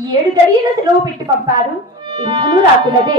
7 గడియల సెలవు పెట్టి పంపారు. ఇంకనూ రాకున్నదే.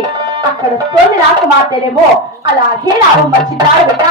అక్కడ వస్తోంది రాకుమార్తెనేమో. అలాగే రావం వచ్చిందారు బిడ్డ.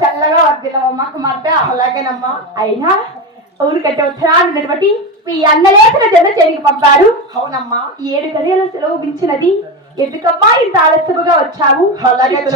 చల్లగా వద్దిలవమ్మా కుమార్తె. అలాగేనమ్మా. అయినా ఊరికంటే ఉత్తరాన్నటువంటి మీ అన్నలేసిన జన చేరికి పంపారు. అవునమ్మా. 7 గడియల సెలవు మించినది. ఎందుకమ్మా ఇంత ఆలస్యముగా వచ్చావు?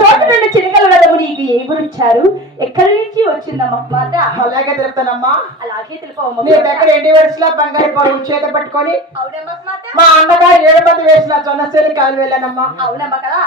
చోటు నుండి చిలకల రథము నీకు ఏ గురించారు? ఎక్కడి నుంచి వచ్చిందమ్మా కుమార్తె? అలాగే తెలుపుతానమ్మా. అలాగే తెలుపవమ్మా. నీ దగ్గర 8 వరుసల బంగారు పొడవు చేత పట్టుకొని అవునమ్మా కుమార్తె మా అన్నగారు 7 మంది వేసిన జొన్నసేని కాలు వెళ్ళానమ్మా. అవునమ్మా కదా.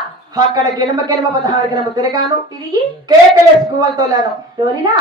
అక్కడ గిలమ 16 గిలమ తిరిగాను. తిరిగి కేకలేసి గువ్వలు తోలాను. తోలినా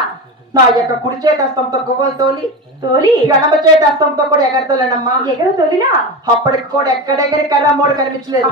నా యొక్క కుడి చేతస్తంతో గువ్వలు తోలి గణమ చేతస్తంతో కూడా ఎగరతోలేనమ్మా. ఎగర తోలినా అప్పటికి కూడా ఎక్కడెగరి కర్ర మోడు కనిపించలేదు.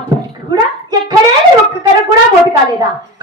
కూడా ఎక్కడే ఒక్క కర్ర కూడా మోటు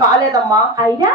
కాలేదమ్మా. అయినా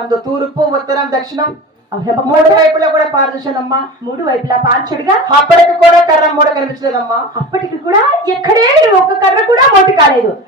అందు తూర్పు ఉత్తరం దక్షిణం 3 వైపులా కూడా పారదర్శనమ్మా. 3 వైపులా పార్చుడుగా అప్పటికి కూడా కర్ర మోడ కనిపించలేదమ్మా. అప్పటికి కూడా ఎక్కడే ఒక్క కర్ర కూడా మోటు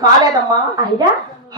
కాలేదమ్మా. అయినా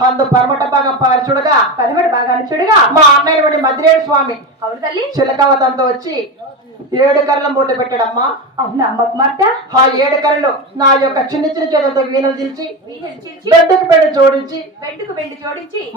అందు పరమట భాగం పారచుడుగా మా అన్నయ్య మద్రేడు స్వామి అవును తల్లి చిలకావతంతో వచ్చి 7 కర్రల మూట పెట్టాడమ్మా. అవునా అమ్మ కుమార్తె. ఆ 7 కర్రలు నా యొక్క చిన్న చేతులతో వీణలు దిల్చి బెడ్డుకు బెడ్డు జోడించి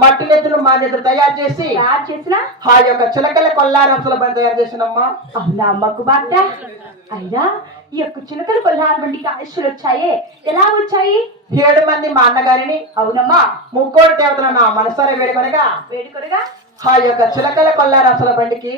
మట్టి నెత్తులు మా నెత్తులు తయారు చేసిన ఆ యొక్క చిలకల కొల్లారంసల బండి తయారు చేసినమ్మా. అవునా అమ్మ కుమార్తె. అయినా ఈ యొక్క చిలకల కొల్లారం బండికి ఆయుష్లు వచ్చాయే, ఎలా వచ్చాయి? 7 మంది మా అన్నగారిని అవునమ్మా ముక్కోడి దేవతలు నా మనసారా వేడుకొనగా ఆ యొక్క చిలకల కొల్లారంసల బండికి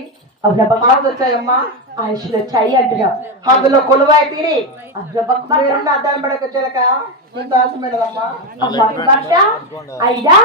అవునా వచ్చాయమ్మా. ఆయుష్లు వచ్చాయి అంటున్నావు. అందులో కొలువాయి తీరి అద్దాలు పడక చిలక అయినా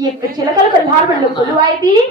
ఈ యొక్క చిలకల కొల్లారంలో కొలువాయి తీరి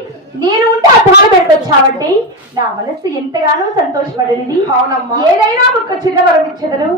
నేను ఉంటే అద్దాలు పెట్టొచ్చావంటే నా మనస్సు ఎంతగానో సంతోషపడేది. అవునమ్మా. ఏదైనా ఒక చిన్న వరం ఇచ్చేదను.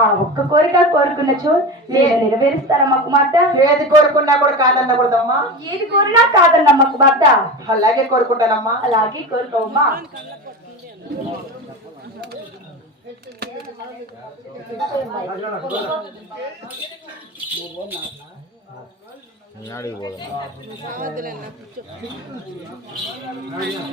ఆ ఒక్క కోరిక కోరుకున్నచో నేను నెరవేరుస్తానమ్మా కుమార్తె. ఏది కోరుకున్నా కూడా కాదన్నకూడదమ్మా. ఏది కోరినా కాదన్నమ్మా కుమార్తె. అలాగే కోరుకుంటానమ్మా. అలాగే కోరుకోవమ్మా.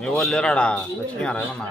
మీ వాళ్ళు లేరాడా వచ్చినారా ఏమన్నా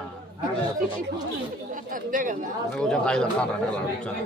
కూర్చొని తాగి వస్తాను రండి కూర్చొని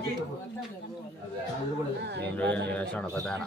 ఏం చేసాడు పెద్ద ఆయన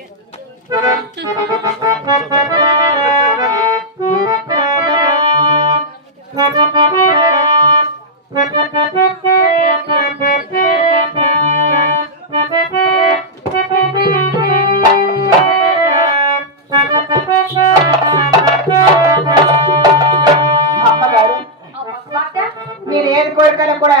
మీరు ఏది కోరికైనా కూడా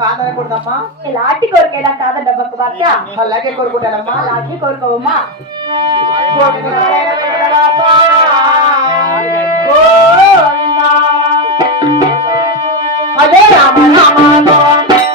కాదనకూడదమ్మా. ఎలాంటి కోరికైనా కాదన్నమ్మా కుమార్తె. అలాగే కోరుకుంటానమ్మా. అలాగే కోరుకోవమ్మా. అదే రామ రామ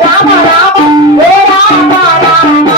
రామ రామ హే రామ రామ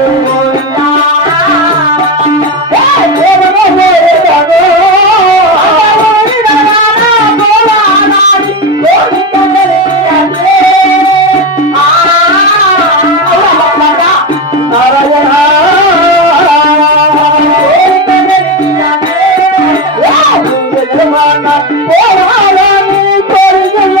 పోరాలని కోరికల